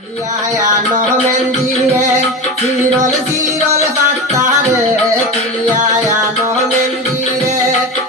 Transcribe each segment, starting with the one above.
Tuliaya no mendire, sirol fattare. Tuliaya no mendire,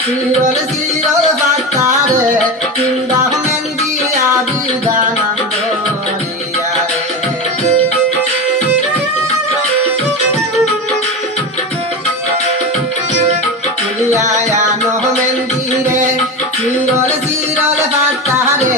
sirol fattare. Tinda mendia vida nandoriare. Tuliaya no mendire, sirol fattare.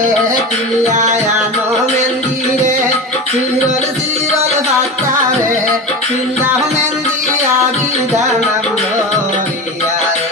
Tuliaya no mendire. Sirol fattare, tinda mendia vida gloriare.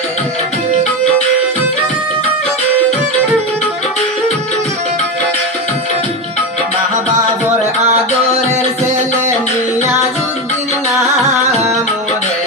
Mahababor adorer sele Niyazuddin namore,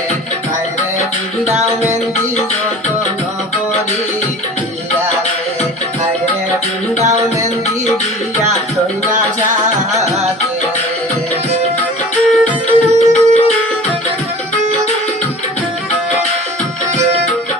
kaire tinda mendi joto nobori diare, kaire tinda mendi dia soina shate.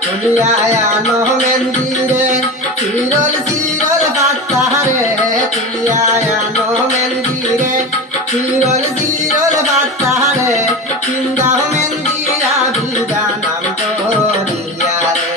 Tuliaya no mendire, sirol fattare. Tuliaya no mendire, sirol fattare. Tinda mendia vida nandoriare.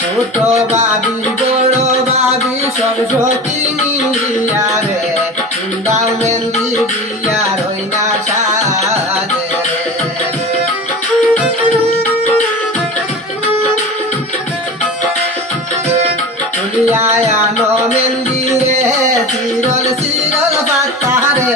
ছোট বাবি বড় বাবি সব সতী নিয়ারে, তিনটা Mendy দিয়া রই না সাজে। তুলিয়া no মেন্দিরে, sirol fattare.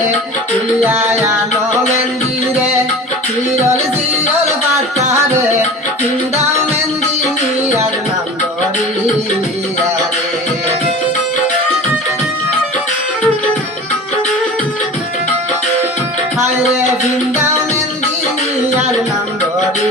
Tuliaya no mendire, sirol fattare. Tinda mendi niyar nandoriare. Haire tinda mendi niyar nandoriare.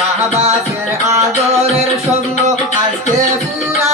বাবার আদরের স্বপ্ন আজকে পুরা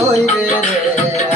হইবে রে,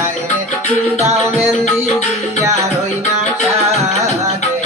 আইরে তিনটা মেন্দি দিয়া রই না সাজে।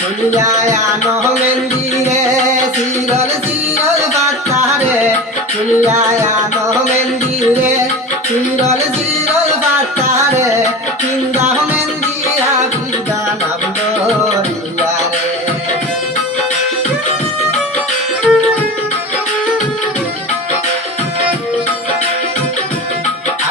তুলিয়া no মেন্দিরে, sirol fattare. Tuliaya no mendire, sirol fattare. Tinda mendia vida nandoriare.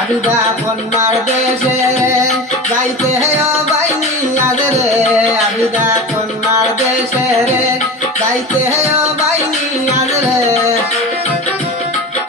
Abida কন্যার দেশে যাইতে ও বাইনি আদরে, আবিদা কন্যার দেশে রে যাইতে ও বাইনি আদরে।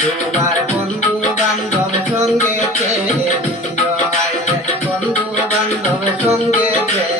তোমার বন্ধু বান্ধব সঙ্গে দিও, আইরে বন্ধু বান্ধব সঙ্গে দিও।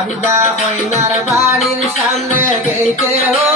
আবিদা কইনার বাড়ির সামনে গেইতে ও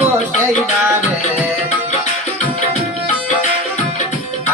বসাইবারে,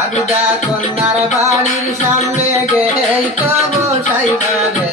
আবিদা কন্যার বাড়ির সামনে গেইত বসাইবারে।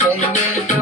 সেই গেইত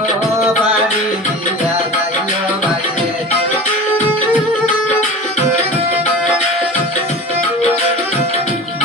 বাড়ি দিয়া যাইও বাইরে।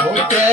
মুখে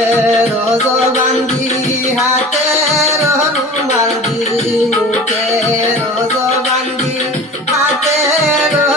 রোজ বান্ধি হাতে রুমাল দি, মুখে রোজ বান্ধি হাতে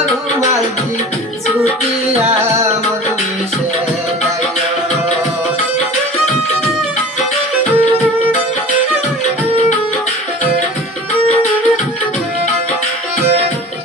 রুমাল দি, ছুটিয়া মজলিসে যাইও।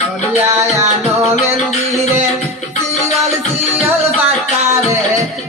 তুলিয়া no মেন্দিরে, sirol fattare.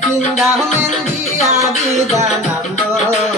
Tinda mendia vida nandoriare.